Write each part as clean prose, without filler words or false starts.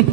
All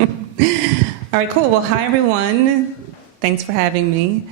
right, cool. Well, hi, everyone. Thanks for having me.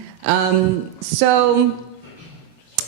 So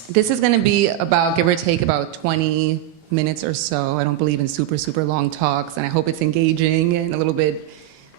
this is going to be about, give or take, about 20 minutes or so. I don't believe in super, super long talks, and I hope it's engaging and a little bit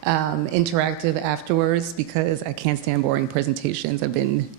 interactive afterwards, because I can't stand boring presentations. I've been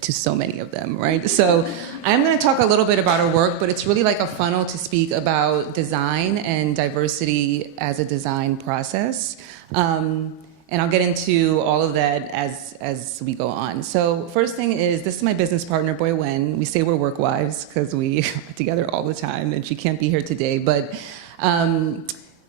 to so many of them, right? So I'm going to talk a little bit about our work, but it's really like a funnel to speak about design and diversity as a design process. And I'll get into all of that as we go on. So first thing is, this is my business partner, Boy Wen. We say we're work wives because we are together all the time, and she can't be here today. But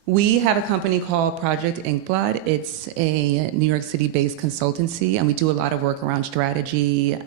we have a company called Project Inkblot. It's a New York City-based consultancy, and we do a lot of work around strategy,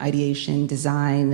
ideation, design,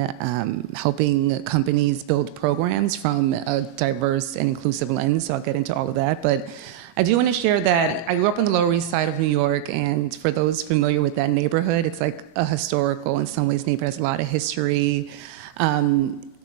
helping companies build programs from a diverse and inclusive lens. So I'll get into all of that. But I do want to share that I grew up on the Lower East Side of New York, and for those familiar with that neighborhood, it's like a historical, in some ways, neighborhood. It has a lot of history,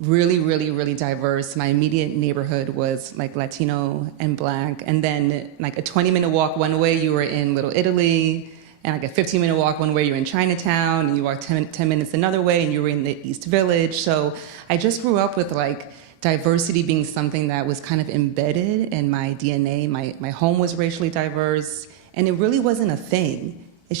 really, really, really diverse. My immediate neighborhood was like Latino and Black, and then like a 20-minute walk one way, you were in Little Italy, and like a 15-minute walk one way, you're in Chinatown, and you walk 10 minutes another way, and you were in the East Village. So I just grew up with like diversity being something that was kind of embedded in my DNA. My home was racially diverse, and it really wasn't a thing. It's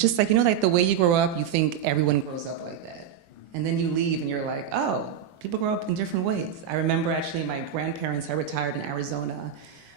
just like, you know, like the way you grow up, you think everyone grows up like that. And then you leave and you're like, oh, people grow up in different ways. I remember actually my grandparents had retired in Arizona.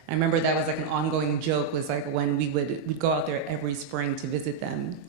I remember that was like an ongoing joke, was like when we'd go out there every spring to visit them.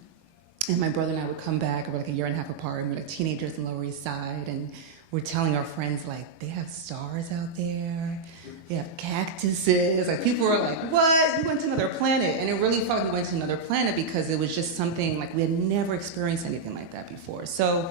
And my brother and I would come back, and we're like a year and a half apart, and we're like teenagers in the Lower East Side, and we're telling our friends, like, they have stars out there, they have cactuses. Like, people were like, what? You went to another planet. And it really felt like we went to another planet, because it was just something, like, we had never experienced anything like that before. So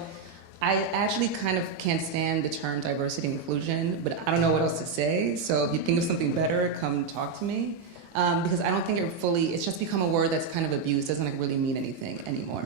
I actually kind of can't stand the term diversity and inclusion, but I don't know what else to say. So if you think of something better, come talk to me. Because I don't think it's just become a word that's kind of abused, doesn't like really mean anything anymore.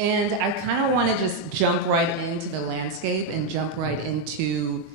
And I kind of want to just jump right into the landscape and jump right into,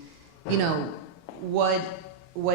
you know, what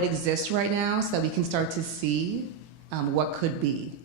exists right now, so that we can start to see what could be.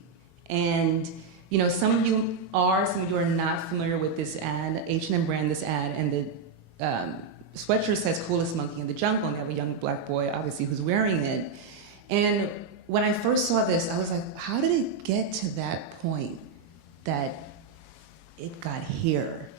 And, you know, some of you are not familiar with this ad. H&M ran this ad, and the sweatshirt says "Coolest Monkey in the Jungle," and they have a young Black boy, obviously, who's wearing it. And when I first saw this, I was like, how did it get to that point that it got here?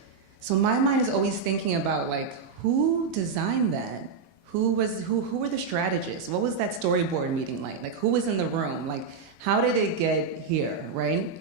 So my mind is always thinking about, like, who designed that? Who were the strategists? What was that storyboard meeting like? Like, who was in the room? Like, how did it get here, right?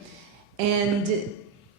And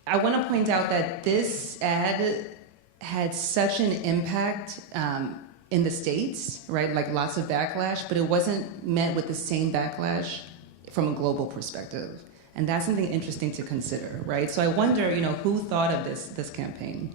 I want to point out that this ad had such an impact in the States, right? Like, lots of backlash, but it wasn't met with the same backlash from a global perspective. And that's something interesting to consider, right? So I wonder, you know, who thought of this campaign?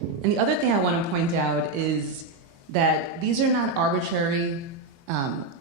And the other thing I want to point out is that these are not arbitrary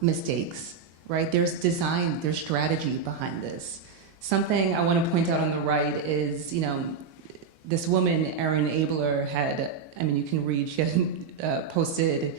mistakes, right? There's design, there's strategy behind this. Something I want to point out on the right is, you know, this woman, Erin Abler, you can read, she had posted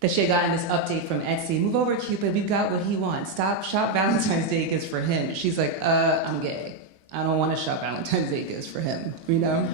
that she had gotten this update from Etsy. Move over, Cupid, we've got what he wants. Shop Valentine's Day gifts for him. She's like, I'm gay. I don't want to shop Valentine's Day gifts for him, you know?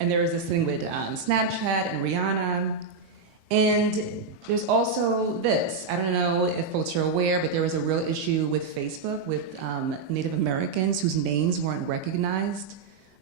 And there was this thing with Snapchat and Rihanna. And there's also this. I don't know if folks are aware, but there was a real issue with Facebook with Native Americans whose names weren't recognized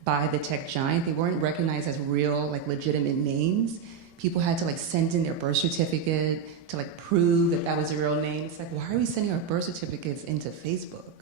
by the tech giant. They weren't recognized as real, like, legitimate names. People had to, like, send in their birth certificate to, like, prove that that was a real name. It's like, why are we sending our birth certificates into Facebook,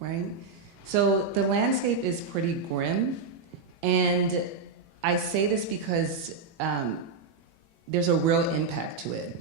right? So the landscape is pretty grim. And I say this because there's a real impact to it.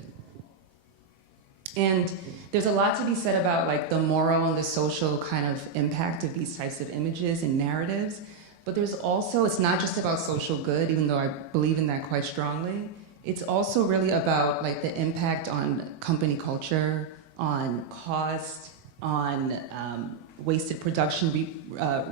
And there's a lot to be said about, like, the moral and the social kind of impact of these types of images and narratives. But there's also, it's not just about social good, even though I believe in that quite strongly. It's also really about, like, the impact on company culture, on cost, on wasted production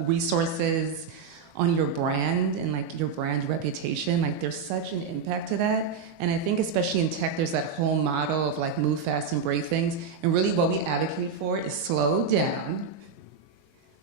resources, on your brand and like your brand reputation. Like there's such an impact to that. And I think especially in tech, there's that whole model of like move fast and break things. And really what we advocate for is slow down,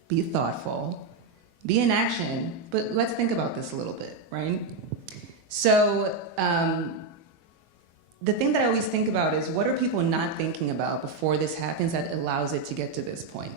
be thoughtful, be in action, but let's think about this a little bit, right? So the thing that I always think about is what are people not thinking about before this happens that allows it to get to this point?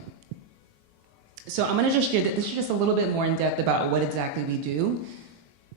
So I'm going to just share that this is just a little bit more in depth about what exactly we do.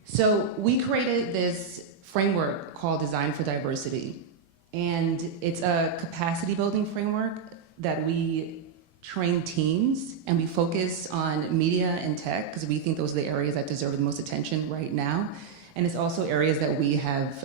So we created this framework called Design for Diversity. And it's a capacity building framework that we train teams, and we focus on media and tech because we think those are the areas that deserve the most attention right now. And it's also areas that we have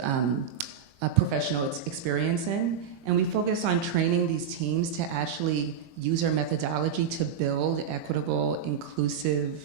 a professional experience in. And we focus on training these teams to actually use our methodology to build equitable, inclusive,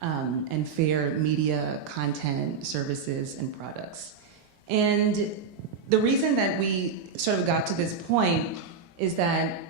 and fair media content, services, and products. And the reason that we sort of got to this point is that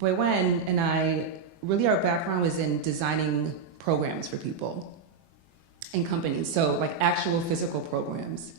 Boywen and I, really our background was in designing programs for people and companies, so like actual physical programs.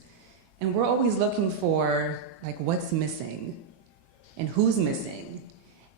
And we're always looking for like what's missing and who's missing.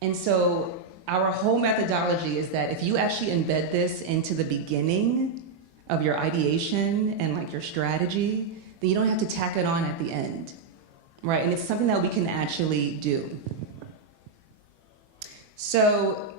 And so our whole methodology is that if you actually embed this into the beginning of your ideation and like your strategy, then you don't have to tack it on at the end, right? And it's something that we can actually do. So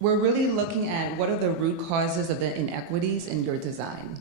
we're really looking at what are the root causes of the inequities in your design.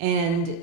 And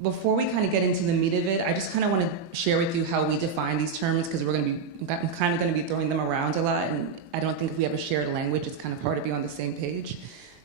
before we kind of get into the meat of it, I just kind of want to share with you how we define these terms because I'm kind of going to be throwing them around a lot, and I don't think if we have a shared language, it's kind of hard to be on the same page.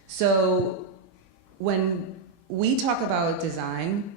So when we talk about design,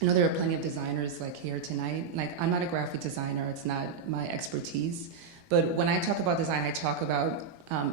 I know there are plenty of designers like here tonight. Like I'm not a graphic designer, it's not my expertise. But when I talk about design, I talk about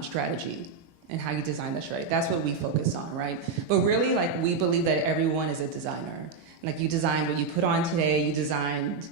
strategy and how you design the strategy. That's what we focus on, right? But really, like, we believe that everyone is a designer. Like, you designed what you put on today, you designed,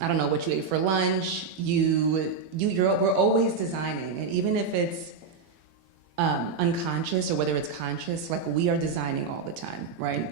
I don't know, what you ate for lunch, we're always designing. And even if it's unconscious or whether it's conscious, like, we are designing all the time, right?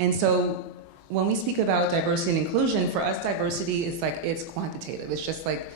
And so when we speak about diversity and inclusion, for us, diversity is like, it's quantitative. It's just like,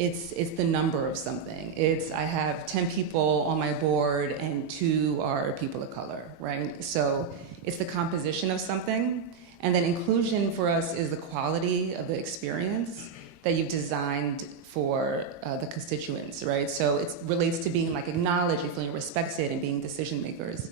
it's the number of something. I have 10 people on my board and 2 are people of color, right? So it's the composition of something. And then inclusion for us is the quality of the experience that you've designed for the constituents, right? So it relates to being like acknowledged and feeling respected and being decision makers.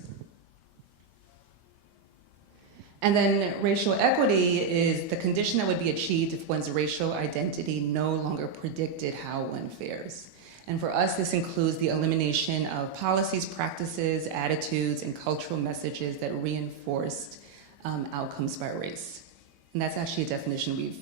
And then racial equity is the condition that would be achieved if one's racial identity no longer predicted how one fares. And for us, this includes the elimination of policies, practices, attitudes, and cultural messages that reinforced outcomes by race. And that's actually a definition we've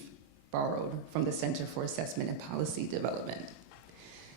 borrowed from the Center for Assessment and Policy Development.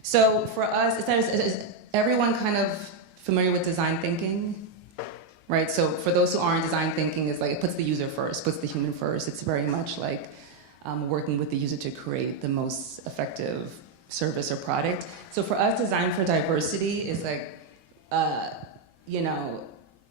So for us, is everyone kind of familiar with design thinking? Right, so for those who aren't, design thinking is like, it puts the user first, puts the human first. It's very much like working with the user to create the most effective service or product. So for us, design for diversity is like,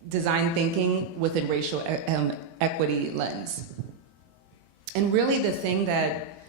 design thinking with a racial equity lens. And really the thing that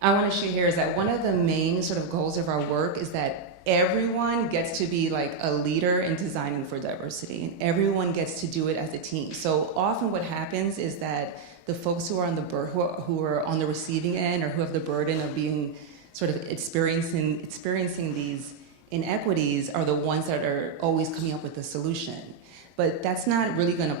I want to share here is that one of the main sort of goals of our work is that everyone gets to be like a leader in designing for diversity, and everyone gets to do it as a team. So often what happens is that the folks who are on who are on the receiving end or who have the burden of being sort of experiencing these inequities are the ones that are always coming up with the solution. But that's not really going to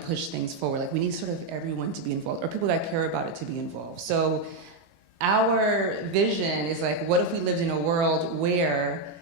push things forward. Like we need sort of everyone to be involved, or people that care about it to be involved. So our vision is like, what if we lived in a world where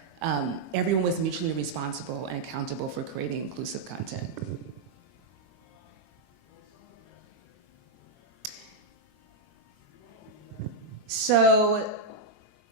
everyone was mutually responsible and accountable for creating inclusive content? So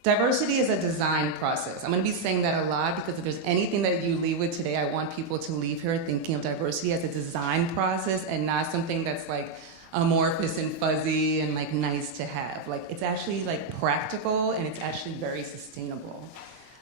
diversity is a design process. I'm going to be saying that a lot because if there's anything that you leave with today, I want people to leave here thinking of diversity as a design process and not something that's like amorphous and fuzzy and like nice to have. Like it's actually like practical and it's actually very sustainable.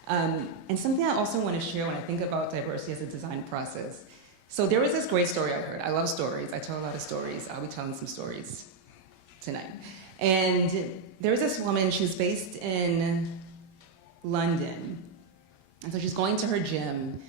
And something I also want to share when I think about diversity as a design process. So there was this great story I heard. I love stories. I tell a lot of stories. I'll be telling some stories tonight. And there was this woman, she was based in London. And so she's going to her gym,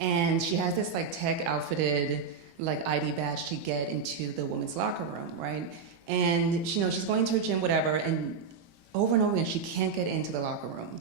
and she has this like tech outfitted like ID badge to get into the women's locker room, right? And she's going to her gym, whatever, and over again, she can't get into the locker room.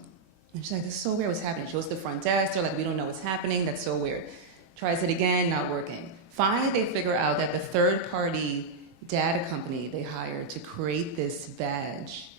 And she's like, this is so weird, what's happening? She goes to the front desk, they're like, we don't know what's happening, that's so weird. Tries it again, not working. Finally, they figure out that the third-party data company they hired to create this badge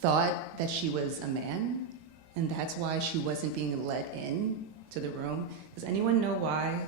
thought that she was a man, and that's why she wasn't being let in to the room. Does anyone know why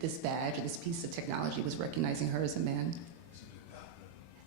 this badge or this piece of technology was recognizing her as a man?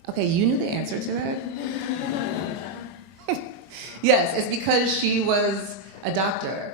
Okay, you knew the answer to that? Yes, it's because she was a doctor.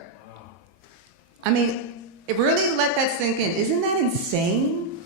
I mean, it really let that sink in. Isn't that insane?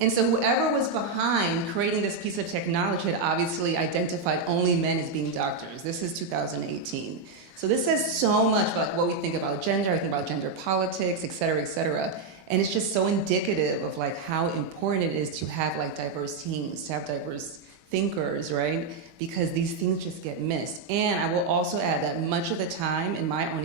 And so whoever was behind creating this piece of technology had obviously identified only men as being doctors. This is 2018. So this says so much about what we think about gender, I think about gender politics, et cetera, et cetera. And it's just so indicative of like how important it is to have like diverse teams, to have diverse thinkers, right? Because these things just get missed. And I will also add that much of the time, in my own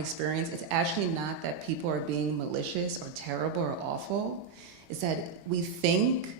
experience, it's actually not that people are being malicious or terrible or awful. It's that we think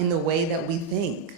in the way that we think.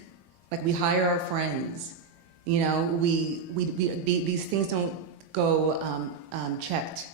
Like we hire our friends. These things don't go checked,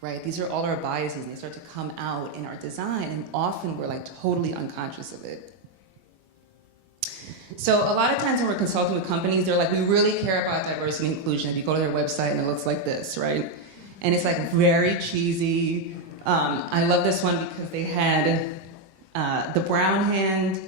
right? These are all our biases, and they start to come out in our design, and often we're like totally unconscious of it. So a lot of times when we're consulting with companies, they're like, we really care about diversity and inclusion. If you go to their website and it looks like this, right? And it's like very cheesy. I love this one because they had the brown hand,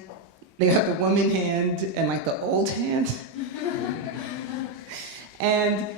they have the woman hand, and like the old hand. And,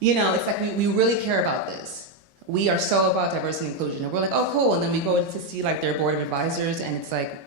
it's like we really care about this. We are so about diversity and inclusion. And we're like, oh, cool. And then we go to see like their board of advisors, and it's like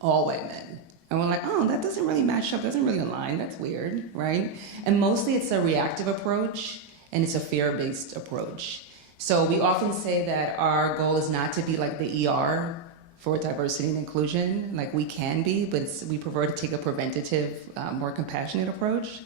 all white men. And we're like, oh, that doesn't really match up, doesn't really align, that's weird, right? And mostly it's a reactive approach, and it's a fear-based approach. So we often say that our goal is not to be like the ER for diversity and inclusion, like we can be, but we prefer to take a preventative, more compassionate approach.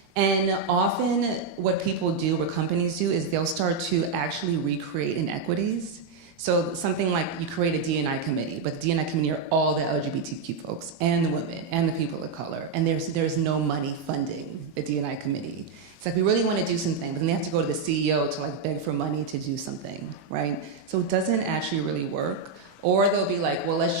And often what people do, what companies do, is they'll start to actually recreate inequities. So something like you create a D&I committee, but the D&I committee are all the LGBTQ folks and the women and the people of color, and there's no money funding the D&I committee. It's like we really want to do something, but then they have to go to the CEO to like beg for money to do something, right? So it doesn't actually really work. Or they'll be like, well, let's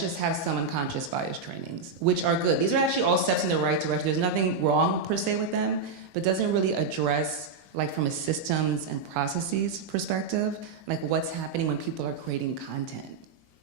just have some unconscious bias trainings, which are good. These are actually all steps in the right direction. There's nothing wrong per se with them, but doesn't really address like from a systems and processes perspective, like what's happening when people are creating content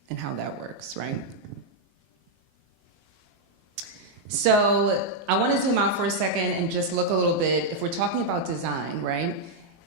and how that works, right? So I want to zoom out for a second and just look a little bit, if we're talking about design, right?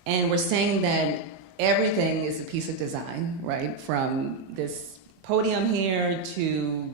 And we're saying that everything is a piece of design, right? From this podium here to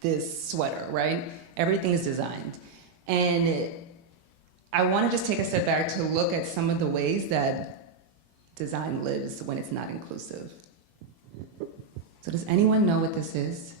this sweater, right? Everything is designed. And I want to just take a step back to look at some of the ways that design lives when it's not inclusive. So does anyone know what this is?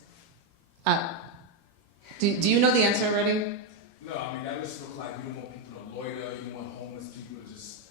Do you know the answer already? No, I mean, that just looks like you don't want people to loiter, you don't want homeless people to just,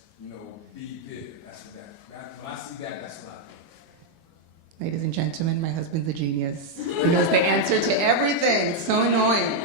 be there. That's what that when I see that, that's what I think. Ladies and gentlemen, my husband's a genius. He knows the answer to everything. It's so annoying.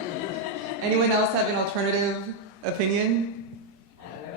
Anyone else have an alternative opinion? I don't know,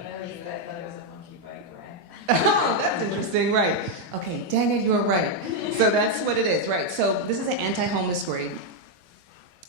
that was a monkey bite, right? Oh, that's interesting, right. Okay, dang it, you were right. So that's what it is, right. So this is an anti-homeless grade.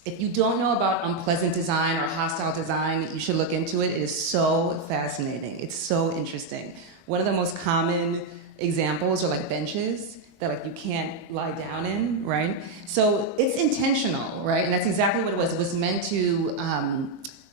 If you don't know about unpleasant design or hostile design, you should look into it. It is so fascinating. It's so interesting. One of the most common examples are like benches that like you can't lie down in, right? So it's intentional, right? And that's exactly what it was. It was meant to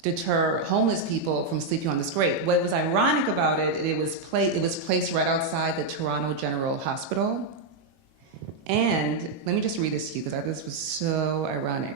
deter homeless people from sleeping on this grate. What was ironic about it, it was placed right outside the Toronto General Hospital. And let me just read this to you because I thought this was so ironic.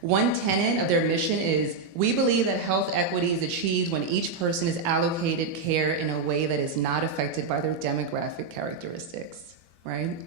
One tenet of their mission is, we believe that health equity is achieved when each person is allocated care in a way that is not affected by their demographic characteristics, right?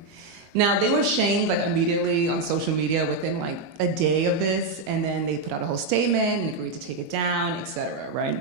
Now, they were shamed like immediately on social media within like a day of this, and then they put out a whole statement and agreed to take it down, etc., right?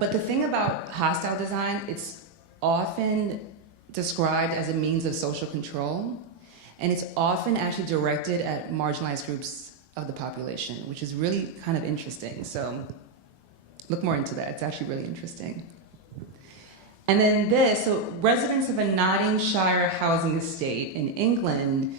But the thing about hostile design, it's often described as a means of social control, and it's often actually directed at marginalized groups of the population, which is really kind of interesting. So look more into that. It's actually really interesting. And then this, so residents of a Nottinghamshire housing estate in England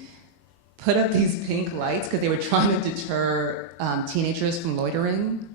put up these pink lights because they were trying to deter teenagers from loitering.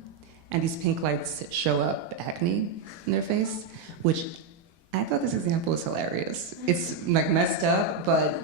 And these pink lights show up acne in their face, which I thought this example was hilarious. It's like messed up, but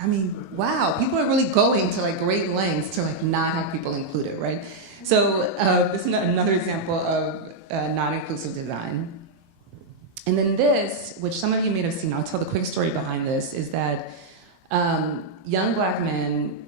I mean, wow, people are really going to like great lengths to like not have people included, right? So this is another example of non-inclusive design. And then this, which some of you may have seen, I'll tell the quick story behind this, is that young black man,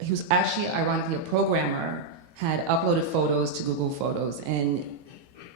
he was actually ironically a programmer, had uploaded photos to Google Photos, and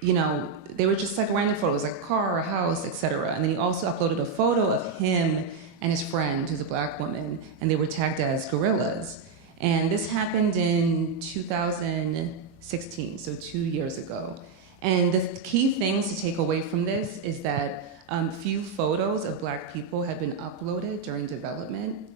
you know, they were just like random photos, like a car, a house, etc. And then he also uploaded a photo of him and his friend, who's a black woman, and they were tagged as gorillas. And this happened in 2016, so 2 years ago. And the key things to take away from this is that few photos of black people have been uploaded during development.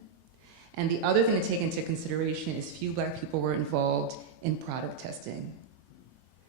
And the other thing to take into consideration is few black people were involved in product testing.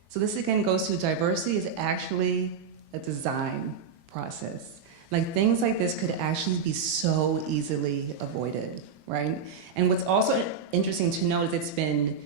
So this again goes to diversity is actually a design process. Like things like this could actually be so easily avoided, right? And what's also interesting to note is it's been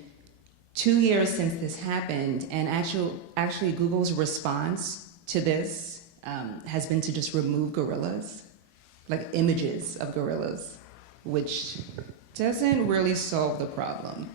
2 years since this happened, and actually Google's response to this has been to just remove gorillas, like images of gorillas, which doesn't really solve the problem.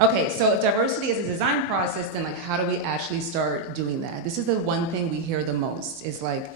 Okay, so if diversity is a design process, then like how do we actually start doing that? This is the one thing we hear the most, is like,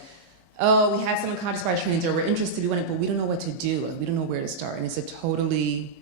oh, we have some unconscious bias trainings, or we're interested, we want it, but we don't know what to do, like, we don't know where to start, and it's a totally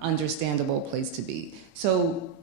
understandable place to be. So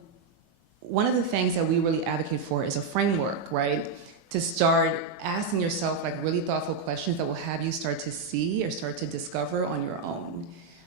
one of the things that we really advocate for is a framework, right? To start asking yourself like really thoughtful questions that will have you start to see or start to discover on your own.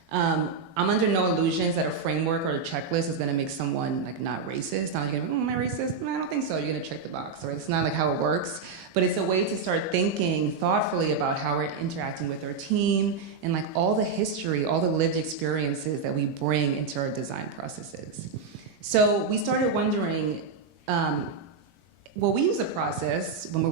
I'm under no illusions that a framework or a checklist is gonna make someone like not racist. Not like you're gonna be, am I racist? No, I don't think so. You're gonna check the box, right? It's not like how it works, but it's a way to start thinking thoughtfully about how we're interacting with our team and like all the history, all the lived experiences that we bring into our design processes. So we started wondering, well, we use a process when we're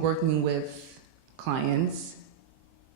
working with clients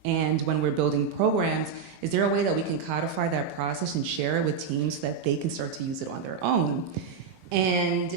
and when we're building programs. Is there a way that we can codify that process and share it with teams so that they can start to use it on their own? And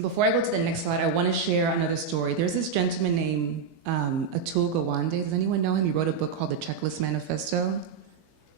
before I go to the next slide, I want to share another story. There's this gentleman named Atul Gawande. Does anyone know him? He wrote a book called The Checklist Manifesto.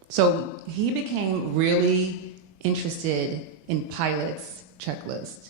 So he became really interested in pilots' checklist.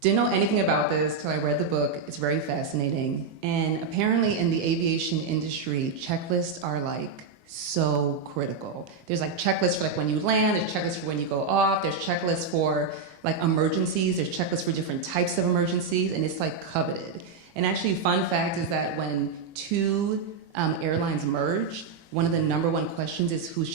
Didn't know anything about this till I read the book. It's very fascinating. And apparently in the aviation industry, checklists are like so critical. There's like checklists for like when you land, there's checklists for when you go off, there's checklists for like emergencies, there's checklists for different types of emergencies, and it's like coveted. And actually, fun fact is that when two airlines merge, one of the #1 questions is whose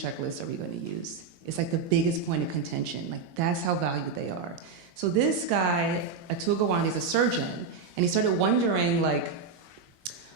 checklist are we going to use? It's like the biggest point of contention. Like that's how valued they are. So this guy, Atul Gawande, is a surgeon, and he started wondering like,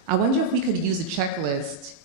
I wonder if we could use a checklist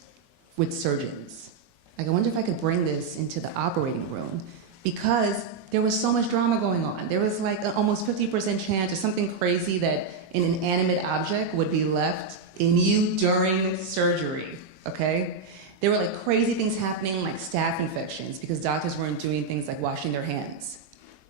with surgeons. Like I wonder if I could bring this into the operating room, because there was so much drama going on. There was like an almost 50% chance or something crazy that an inanimate object would be left in you during surgery, okay? There were like crazy things happening, like staph infections, because doctors weren't doing things like washing their hands,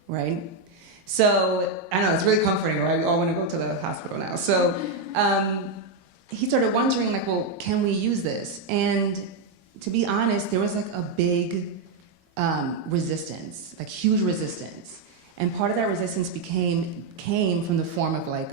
right? So, I know, it's really comforting, right? We all want to go to the hospital now. So, he started wondering like, well, can we use this? And to be honest, there was like a big resistance, like huge resistance. And part of that resistance came from the form of like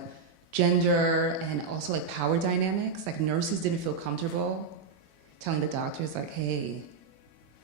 gender and also like power dynamics. Like nurses didn't feel comfortable telling the doctors like, hey, you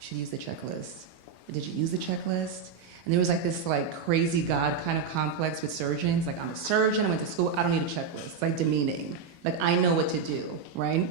should use the checklist. Or did you use the checklist? And there was like this like crazy God kind of complex with surgeons. Like I'm a surgeon, I went to school, I don't need a checklist. It's like demeaning. Like I know what to do, right?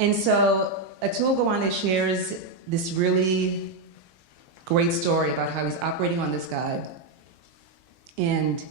And so Atul Gawande shares this really great story about how he's operating on this guy. And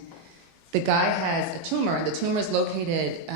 the guy has a tumor, and the tumor is located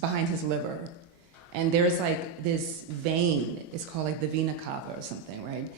behind his liver. And there's like this vein, it's called like the vena cava or something, right?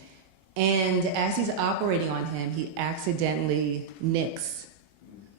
And as he's operating on him, he accidentally nicks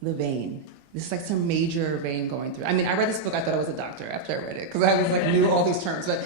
the vein. This is like some major vein going through. I mean, I read this book, I thought I was a doctor after I read it, because I was like, knew all these terms, but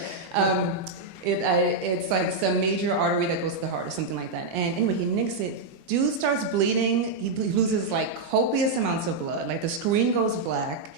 it's like some major artery that goes to the heart or something like that. And anyway, he nicks it. Dude starts bleeding. He loses like copious amounts of blood. Like the screen goes black.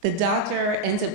The doctor ends up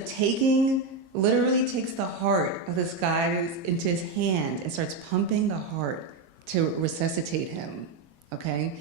literally takes the heart of this guy into his hand and starts pumping the heart to resuscitate him, okay?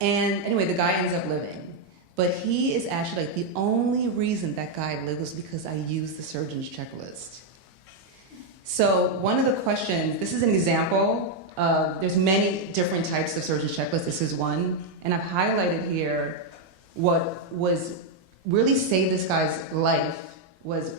And anyway, the guy ends up living. But he is actually like, the only reason that guy lived was because I used the surgeon's checklist. So one of the questions, this is an example of, there's many different types of surgeon's checklist. This is one. And I've highlighted here what was really saved this guy's life was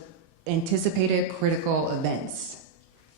anticipated critical events.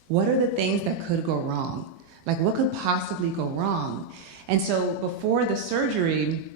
What are the things that could go wrong? Like what could possibly go wrong? And so before the surgery,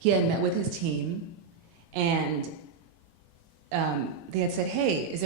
he had met with his team, and they had said, hey,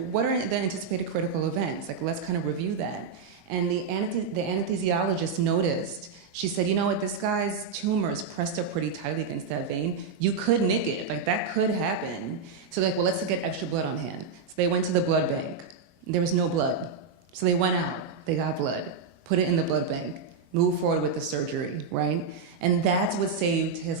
what are the anticipated critical events? Like, let's kind of review that. And the anesthesiologist noticed, she said, you know what, this guy's tumor is pressed up pretty tightly against that vein. You could nick it, like that could happen. So they're like, well, let's get extra blood on hand. So they went to the blood bank. There was no blood. So they went out, they got blood, put it in the blood bank, moved forward with the surgery, right? And that's what saved his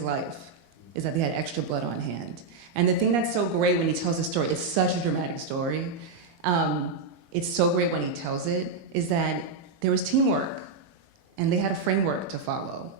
life, is that they had extra blood on hand. And the thing that's so great when he tells the story, it's such a dramatic story. It's so great when he tells it, is that there was teamwork and they had a framework to follow.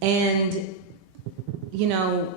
And, you know,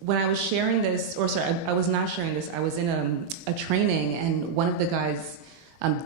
when I was sharing this, I was not sharing this, I was in a training, and one of the guys,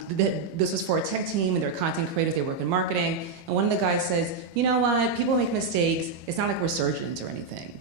this was for a tech team, and they're content creators, they work in marketing, and one of the guys says, you know what, people make mistakes, it's not like we're surgeons or anything.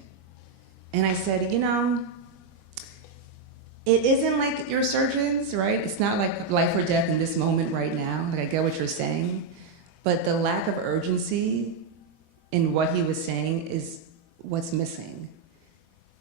And I said, you know, it isn't like you're surgeons, right? It's not like life or death in this moment right now, like I get what you're saying, but the lack of urgency in what he was saying is what's missing.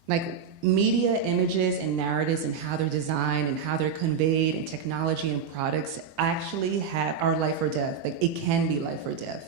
Like media images and narratives and how they're designed and how they're conveyed, and technology and products actually are life or death. Like it can be life or death.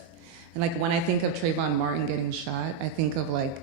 And like when I think of Trayvon Martin getting shot, I think of like,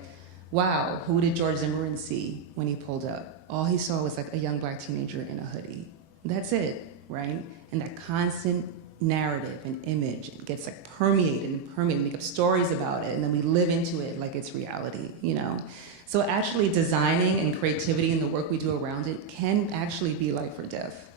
wow, who did George Zimmerman see when he pulled up? All he saw was like a young black teenager in a hoodie. That's it, right? And that constant narrative and image, it gets like permeated, make up stories about it, and then we live into it like it's reality, you know? So actually designing and creativity and the work we do around it can actually be life or death.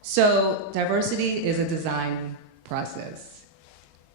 So diversity is a design process.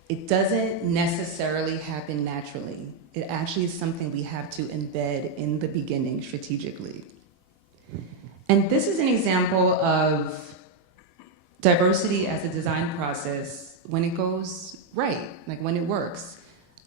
It doesn't necessarily happen naturally. It actually is something we have to embed in the beginning strategically. And this is an example of diversity as a design process when it goes right, like when it works.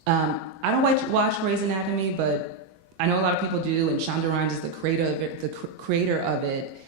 I don't watch Grey's Anatomy, but I know a lot of people do, and Shonda Rhimes is the creator of it.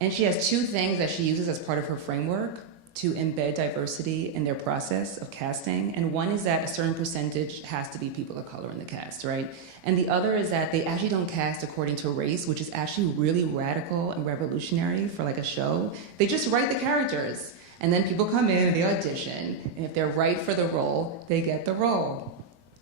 And she has two things that she uses as part of her framework to embed diversity in their process of casting. And one is that a certain percentage has to be people of color in the cast, right? And the other is that they actually don't cast according to race, which is actually really radical and revolutionary for like a show. They just write the characters, and then people come in and they audition, and if they're right for the role, they get the role.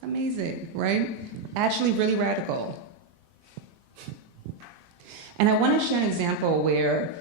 Amazing, right? Actually really radical. And I want to share an example where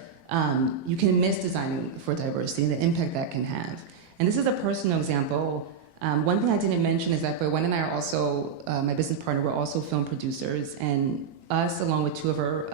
you can miss designing for diversity and the impact that can have. And this is a personal example. One thing I didn't mention is that Gwen and I are also, my business partner, we're also film producers, and us, along with two of our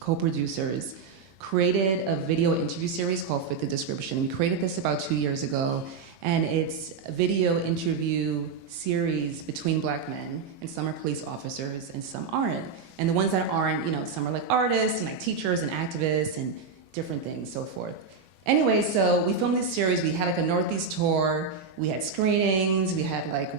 co-producers, created a video interview series called Fit the Description. We created this about 2 years ago, and it's a video interview series between black men, and some are police officers and some aren't. And the ones that aren't, you know, some are like artists and like teachers and activists and different things, so forth. Anyway, so we filmed this series. We had like a Northeast tour. We had screenings. We had like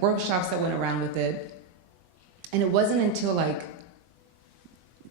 workshops that went around with it. And it wasn't until like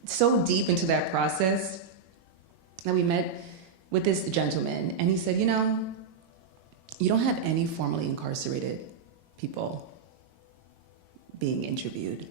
so deep into that process that we met with this gentleman, and he said, you know, you don't have any formerly incarcerated people being interviewed.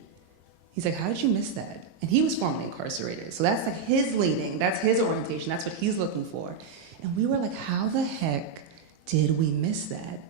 He's like, how did you miss that? And he was formerly incarcerated. So that's like his leaning, that's his orientation, that's what he's looking for. And we were like, how the heck did we miss that?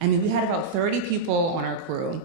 I mean, we had about 30 people on our crew,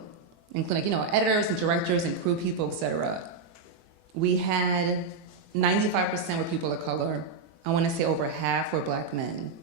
including, you know, editors and directors and crew people, etc. We had 95% were people of color. I want to say over half were black men.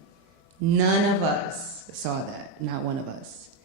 None of us saw that, not one of us.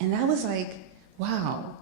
And that was like, wow.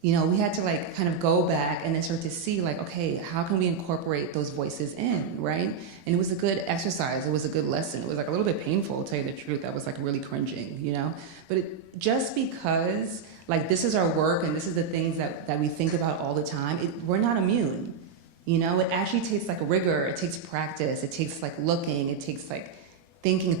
You know, we had to like kind of go back and then start to see like, okay, how can we incorporate those voices in, right? And it was a good exercise. It was a good lesson. It was like a little bit painful, to tell you the truth. I was like really cringing, you know? But just because like this is our work and this is the things that we think about all the time, we're not immune. You know, it actually takes like rigor, it takes practice, it takes like looking, it takes like thinking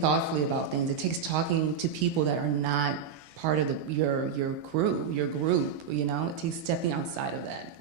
thoughtfully about things. It takes talking to people that are not part of your crew, your group, you know? It takes stepping outside of that.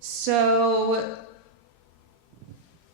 So,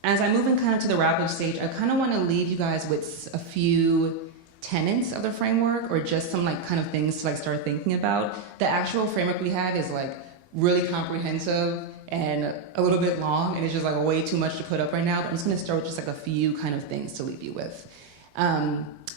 as I move in kind of to the wrap-up stage, I kind of want to leave you guys with a few tenets of the framework, or just some like kind of things to like start thinking about. The actual framework we have is like really comprehensive and a little bit long, and it's just like way too much to put up right now, but I'm just going to start with just like a few kind of things to leave you with.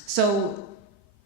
So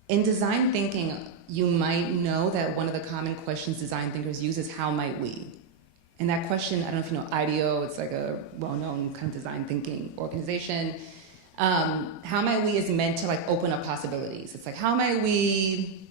in design thinking, you might know that one of the common questions design thinkers use is how might we? And that question, I don't know if you know IDEO, it's like a well-known kind of design thinking organization. How might we is meant to like open up possibilities. It's like, how might we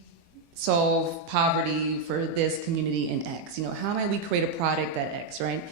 solve poverty for this community in X? You know, how might we create a product that X, right?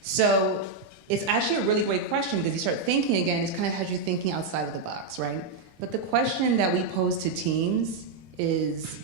So it's actually a really great question, because you start thinking again, it kind of has you thinking outside of the box, right? But the question that we pose to teams is,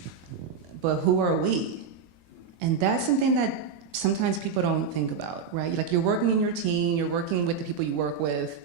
but who are we? And that's something that sometimes people don't think about, right? Like you're working in your team, you're working with the people you work with,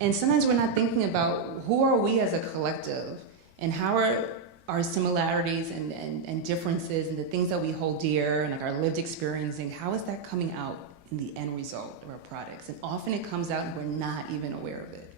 and sometimes we're not thinking about who are we as a collective, and how are our similarities and differences and the things that we hold dear and like our lived experiencing, how is that coming out in the end result of our products? And often it comes out and we're not even aware of it.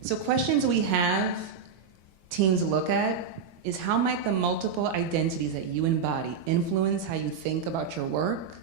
So questions we have teams look at is, how might the multiple identities that you embody influence how you think about your work?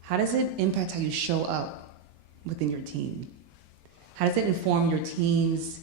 How does it impact how you show up within your team? How does it inform your teams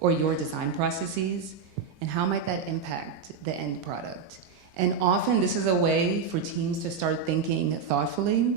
or your design processes? And how might that impact the end product? And often this is a way for teams to start thinking thoughtfully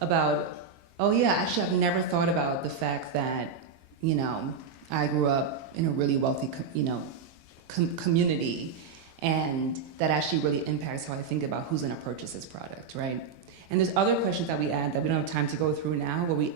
about, oh yeah, actually I've never thought about the fact that, you know, I grew up in a really wealthy, you know, community, and that actually really impacts how I think about who's going to purchase this product, right? And there's other questions that we add that we don't have time to go through now, where we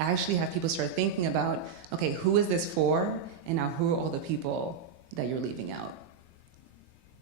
actually have people start thinking about, okay, who is this for, and now who are all the people that you're leaving out?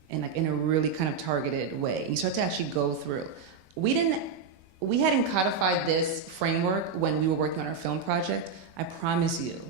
And like in a really kind of targeted way. And you start to actually go through. We hadn't codified this framework when we were working on our film project. I promise you,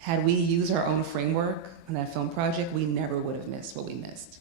had we used our own framework on that film project, we never would have missed what we missed.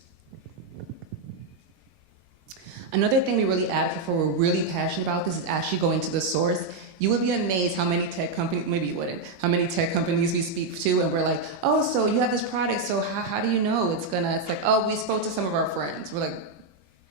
Another thing we really advocate for, we're really passionate about this, is actually going to the source. You would be amazed how many tech companies, maybe you wouldn't, how many tech companies we speak to, and we're like, oh, so you have this product, so how do you know it's like, oh, we spoke to some of our friends. We're like,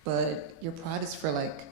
but your product's for like,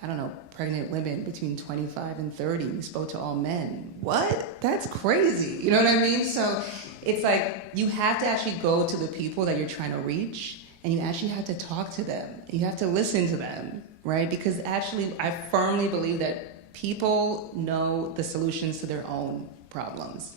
I don't know, pregnant women between 25 and 30. We spoke to all men. What? That's crazy. You know what I mean? So it's like, you have to actually go to the people that you're trying to reach, and you actually have to talk to them. You have to listen to them, right? Because actually, I firmly believe that people know the solutions to their own problems.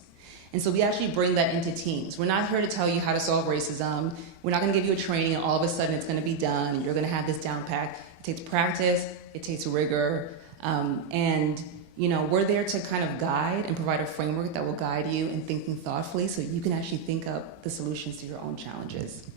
And so we actually bring that into teams. We're not here to tell you how to solve racism. We're not going to give you a training and all of a sudden it's going to be done and you're going to have this down pat. It takes practice, it takes rigor, and you know, we're there to kind of guide and provide a framework that will guide you in thinking thoughtfully so you can actually think up the solutions to your own challenges.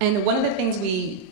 And one of the things we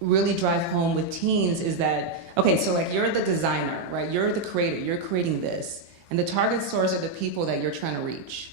really drive home with teams is that, okay, so like you're the designer, right? You're the creator, you're creating this. And the target source are the people that you're trying to reach.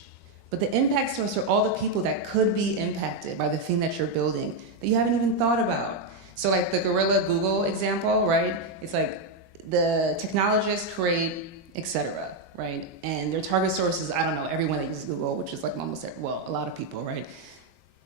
But the impact source are all the people that could be impacted by the thing that you're building that you haven't even thought about. So like the Gorilla Google example, right? It's like the technologists create, etc., right? And their target source is, I don't know, everyone that uses Google, which is like almost, well, a lot of people, right?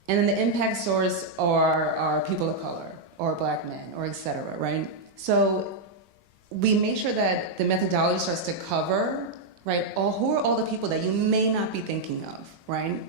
And then the impact source are people of color, or black men, or etc., right? So we make sure that the methodology starts to cover, right, who are all the people that you may not be thinking of, right?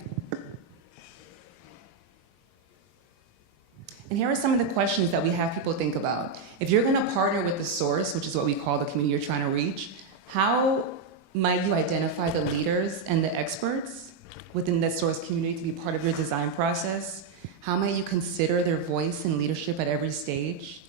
And here are some of the questions that we have people think about. If you're gonna partner with the source, which is what we call the community you're trying to reach, how might you identify the leaders and the experts within that source community to be part of your design process? How might you consider their voice and leadership at every stage?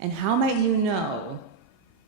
And how might you know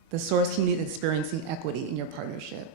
the source community that's experiencing equity in your partnership?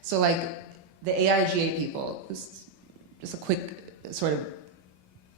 So like the AIGA people, just a quick sort of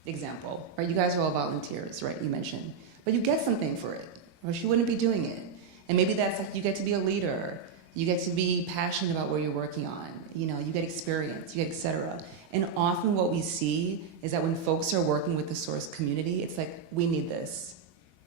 example, right? You guys are all volunteers, right? You mentioned, but you get something for it, or else you wouldn't be doing it. And maybe that's like you get to be a leader, you get to be passionate about what you're working on, you know, you get experience, you get etc. And often what we see is that when folks are working with the source community, it's like, we need this.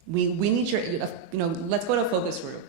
We need your, you know, let's go to a focus group,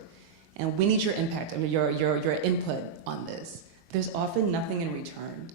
and we need your impact, I mean, your input on this. There's often nothing in return.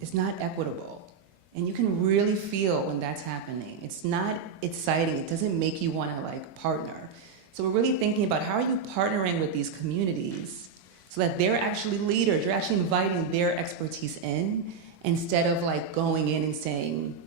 It's not equitable. And you can really feel when that's happening. It's not exciting. It doesn't make you want to like partner. So we're really thinking about how are you partnering with these communities so that they're actually leaders. You're actually inviting their expertise in instead of like going in and saying,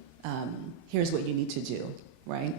here's what you need to do, right?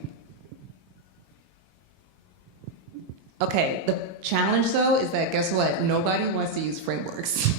Okay, the challenge though is that guess what? Nobody wants to use frameworks.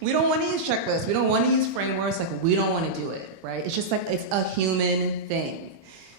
We don't want to use checklists. We don't want to use frameworks. Like, we don't want to do it, right? It's just like, it's a human thing.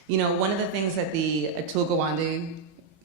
You know, one of the things that the Atul Gawande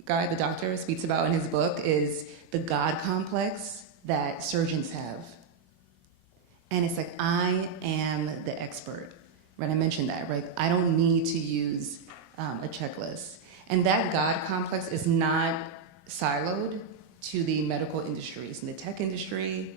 guy, the doctor, speaks about in his book is the God complex that surgeons have. And it's like, I am the expert, right? I mentioned that, right? I don't need to use a checklist. And that God complex is not siloed to the medical industry. It's in the tech industry,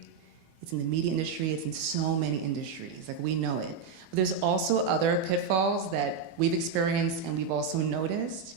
it's in the media industry, it's in so many industries, like we know it. But there's also other pitfalls that we've experienced and we've also noticed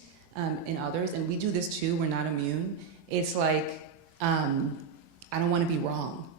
in others, and we do this too, we're not immune. It's like, I don't want to be wrong.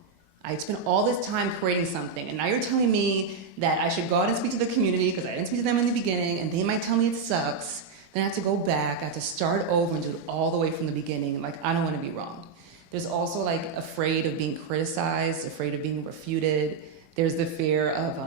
I spent all this time creating something, and now you're telling me that I should go out and speak to the community because I didn't speak to them in the beginning, and they might tell me it sucks. Then I have to go back, I have to start over and do it all the way from the beginning. Like, I don't want to be wrong. There's also like afraid of being criticized, afraid of being refuted. There's the fear of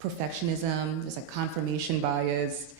perfectionism. There's like confirmation bias.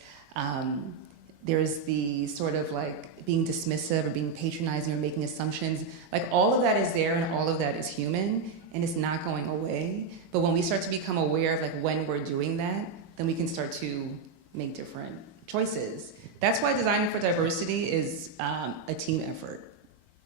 There's the sort of like being dismissive or being patronizing or making assumptions. Like all of that is there and all of that is human and it's not going away. But when we start to become aware of like when we're doing that, then we can start to make different choices. That's why designing for diversity is a team effort.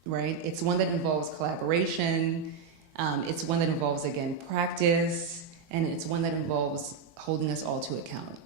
Right? It's one that involves collaboration, it's one that involves, again, practice, and it's one that involves holding us all to account.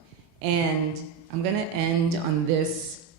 And I'm gonna end on this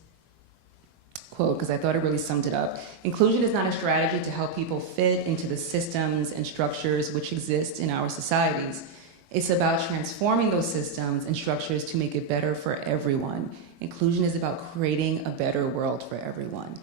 quote because I thought it really summed it up. Inclusion is not a strategy to help people fit into the systems and structures which exist in our societies. It's about transforming those systems and structures to make it better for everyone. Inclusion is about creating a better world for everyone.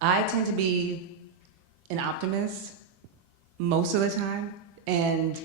I tend to be an optimist most of the time, and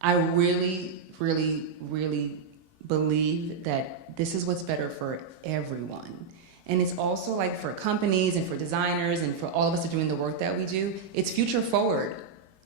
I really, really, really believe that this is what's better for everyone. And it's also like for companies and for designers and for all of us that are doing the work that we do, it's future forward.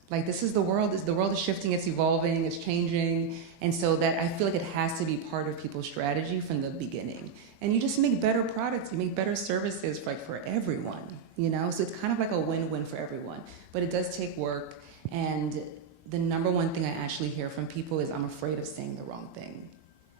Like this is the world is shifting, it's evolving, it's changing. And so that I feel like it has to be part of people's strategy from the beginning. And you just make better products, you make better services for everyone, you know? So it's kind of like a win-win for everyone. But it does take work. And the number one thing I actually hear from people is I'm afraid of saying the wrong thing.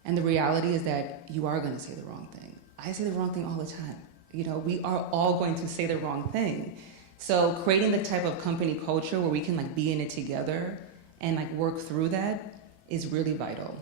And the reality is that you are gonna say the wrong thing. I say the wrong thing all the time. You know, we are all going to say the wrong thing. So creating the type of company culture where we can like be in it together and like work through that is really vital.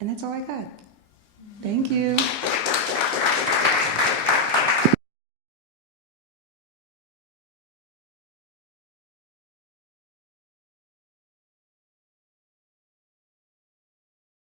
And that's all I got. Thank you.